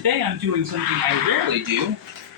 today I'm doing something I rarely do,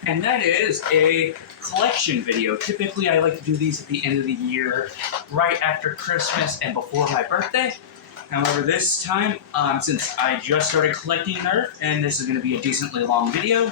and that is a collection video. Typically I like to do these at the end of the year, right after Christmas and before my birthday. However, this time, since I just started collecting Nerf, and this is going to be a decently long video,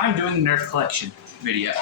I'm doing the Nerf collection video.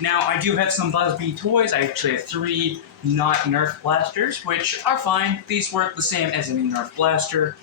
Now, I do have some Busby toys. I actually have 3 not Nerf blasters, which are fine. These work the same as any Nerf blaster.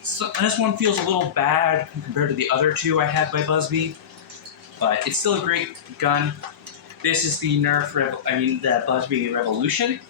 So, this one feels a little bad compared to the other 2 I had by Busby, but it's still a great gun. This is the the Busby Revolution.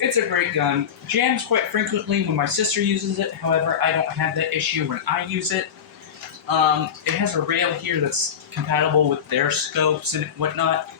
It's a great gun. Jams quite frequently when my sister uses it. However, I don't have that issue when I use it. It has a rail here that's compatible with their scopes and whatnot.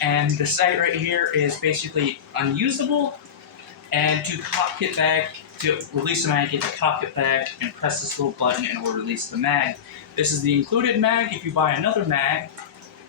And the sight right here is basically unusable. And to cock it back, to release the mag, you have to cock it back and press this little button and it will release the mag. This is the included mag. If you buy another mag,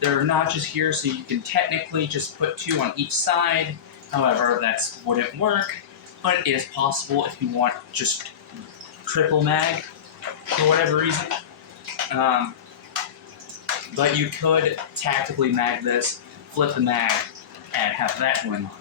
there are notches here, so you can technically just put 2 on each side. However, that wouldn't work, but it is possible if you want just triple mag for whatever reason. But you could tactically mag this, flip the mag, and have that going on.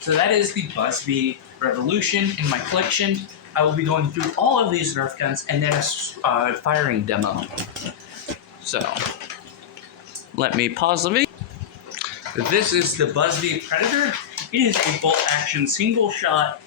So that is the Busby Revolution in my collection. I will be going through all of these Nerf guns and then a firing demo. So, let me pause the video. This is the Busby Predator. It is a bolt-action, single-shot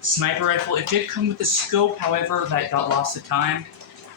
sniper rifle. It did come with a scope, however, that got lost to time.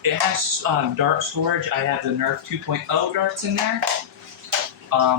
It has dart storage. I have the Nerf 2.0 darts in there,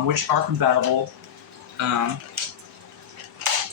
which are compatible.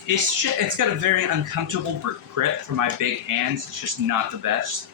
It's got a very uncomfortable grip for my big hands. It's just not the best.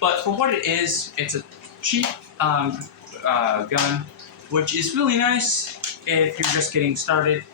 But for what it is, it's a cheap gun, which is really nice if you're just getting started.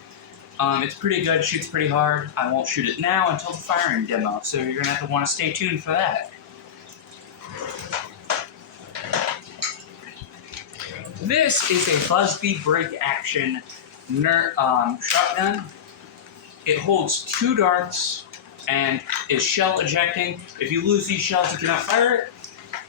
It's pretty good, shoots pretty hard. I won't shoot it now until the firing demo, so you're gonna have to want to stay tuned for that. This is a Busby break action shotgun. It holds 2 darts and is shell ejecting. If you lose these shells, you cannot fire it.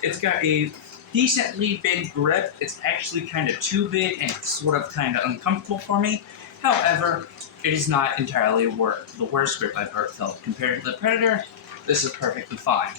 It's got a decently big grip. It's actually kind of too big and it's sort of kind of uncomfortable for me. However, it is not entirely the worst grip I've ever felt. Compared to the Predator, this is perfectly fine.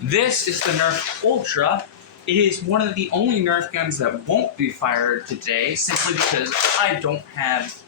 This is the Nerf Ultra. It is one of the only Nerf guns that won't be fired today, simply because I don't have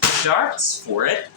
the darts for it.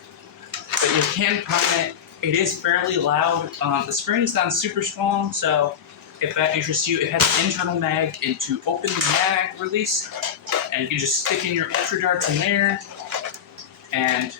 But you can prime it. It is fairly loud. The spring's not super strong, so if that interests you, it has an internal mag and to open the mag release, and you can just stick in your Ultra darts in there. And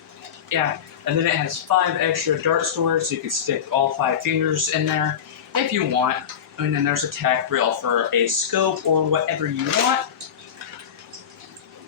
yeah, and then it has 5 extra dart storage, so you can stick all 5 fingers in there if you want. And then there's a tack rail for a scope or whatever you want.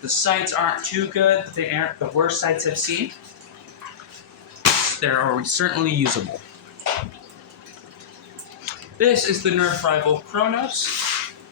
The sights aren't too good, but they aren't the worst sights I've seen. They're certainly usable. This is the Nerf Rival Chronos.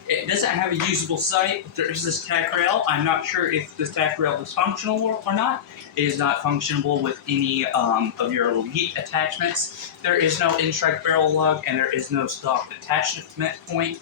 It doesn't have a usable sight, but there is this tack rail. I'm not sure if this tack rail is functional or not. It is not functionable with any of your elite attachments. There is no in-strike barrel lug, and there is no stock attachment point.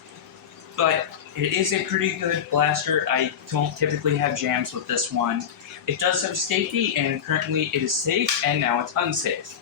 But it is a pretty good blaster. I don't typically have jams with this one. It does have safety, and currently it is safe, and now it's unsafe.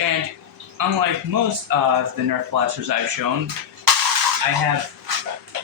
And unlike most of the Nerf blasters I've shown, I have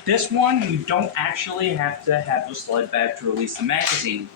this one. You don't actually have to have the slide back to release the magazine,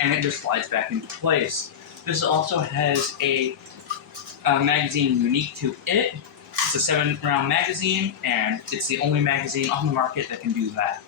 and it just slides back into place. This also has a magazine unique to it. It's a 7-round magazine, and it's the only magazine on the market that can do that.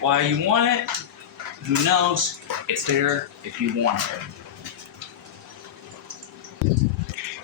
Why you want it? Who knows? It's there if you want it.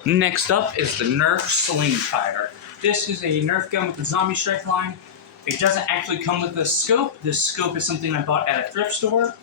Next up is the Nerf Sling Fire. This is a Nerf gun with the Zombie Strike line. It doesn't actually come with a scope. This scope is something I bought at a thrift store,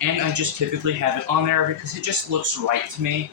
and I just typically have it on there because it just looks right to me.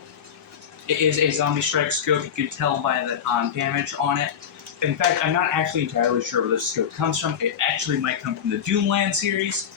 It is a Zombie Strike scope. You can tell by the damage on it. In fact, I'm not actually entirely sure where this scope comes from. It actually might come from the Doomland series.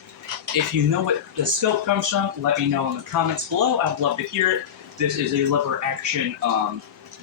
If you know what the scope comes from, let me know in the comments below. I'd love to hear it. This is a lever action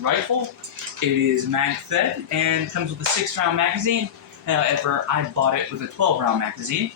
rifle. It is mag fed and comes with a 6-round magazine. However, I bought it with a 12-round magazine.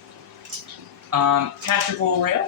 Tactical rail.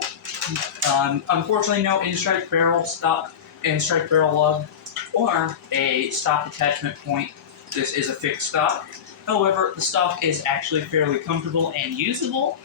Unfortunately, no in-strike barrel stock, in-strike barrel lug, or a stock attachment point. This is a fixed stock. However, the stock is actually fairly comfortable and usable,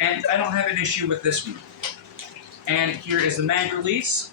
and I don't have an issue with this one. And here is the mag release.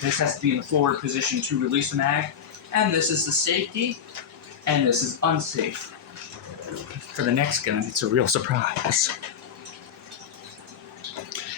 This has to be in the forward position to release the mag. And this is the safety, and this is unsafe. For the next gun, it's a real surprise.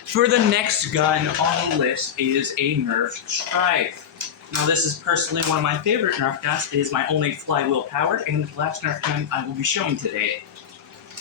For the next gun on the list is a nerf Strife. Now this is personally one of my favorite nerf guns. It is my only flywheel powered and the last nerf gun I will be showing today.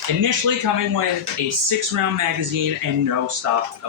Initially coming with a 6-round magazine and no stock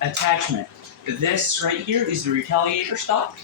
attachment. This right here is the Retaliator stock.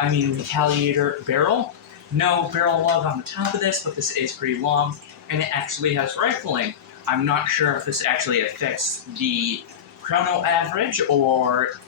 Retaliator barrel. No barrel lug on the top of this, but this is pretty long, and it actually has rifling. I'm not sure if this actually affects the chrono average or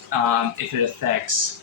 if it affects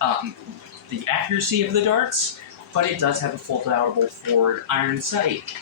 the accuracy of the darts, but it does have a full tolerable forward iron sight.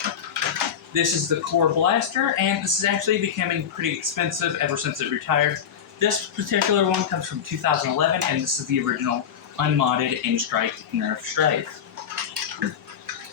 This is the core blaster, and this is actually becoming pretty expensive ever since it retired. This particular one comes from 2011, and this is the original unmodded in-strike nerf Strife.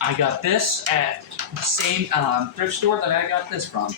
I got this at the same thrift store that I got this from.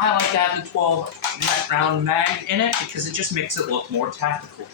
I like to have the 12-round mag in it because it just makes it look more tactical.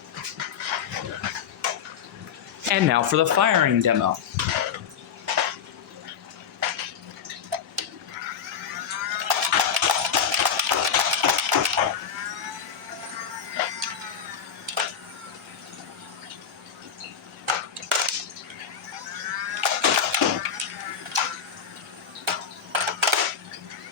And now for the firing demo.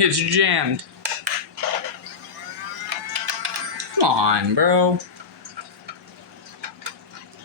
It's jammed. Come on, bro.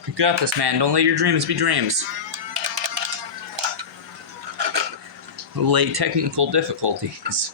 You got this, man. Don't let your dreams be dreams. Late technical difficulties.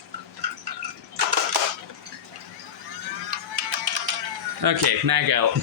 Okay, mag out.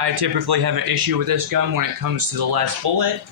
I typically have an issue with this gun when it comes to the last bullet.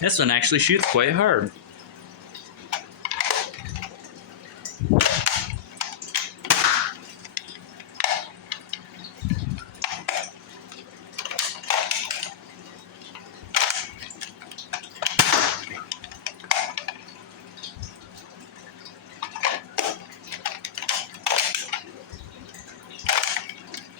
This one actually shoots quite hard.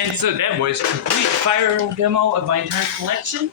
And so that was a complete fire demo of my entire collection.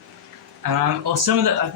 Well,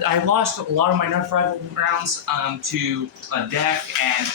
I lost a lot of my Nerf rifle rounds to a deck and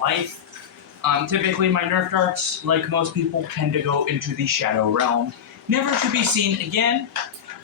life. Typically, my Nerf darts, like most people, tend to go into the Shadow Realm, never to be seen again.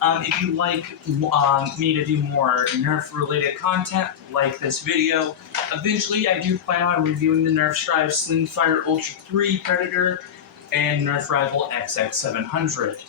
If you'd like me to do more Nerf-related content, like this video, eventually I do plan on reviewing the Nerf Strive Slimfire Ultra 3 Predator and Nerf Rifle XX700.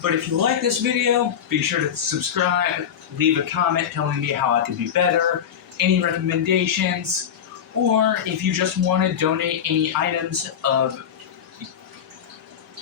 But if you like this video, be sure to subscribe, leave a comment telling me how I could be better, any recommendations, or if you just want to donate any items of,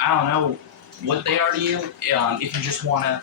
I don't know what they are to you. If you just want to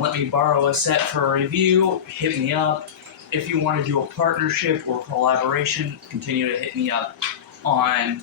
let me borrow a set for a review, hit me up. If you want to do a partnership or collaboration, continue to hit me up on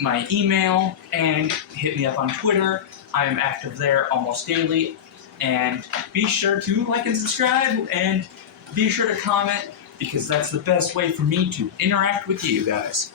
my email and hit me up on Twitter. I am active there almost daily. And be sure to like and subscribe, and be sure to comment, because that's the best way for me to interact with you guys.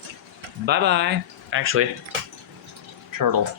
Bye-bye. Actually, turtle.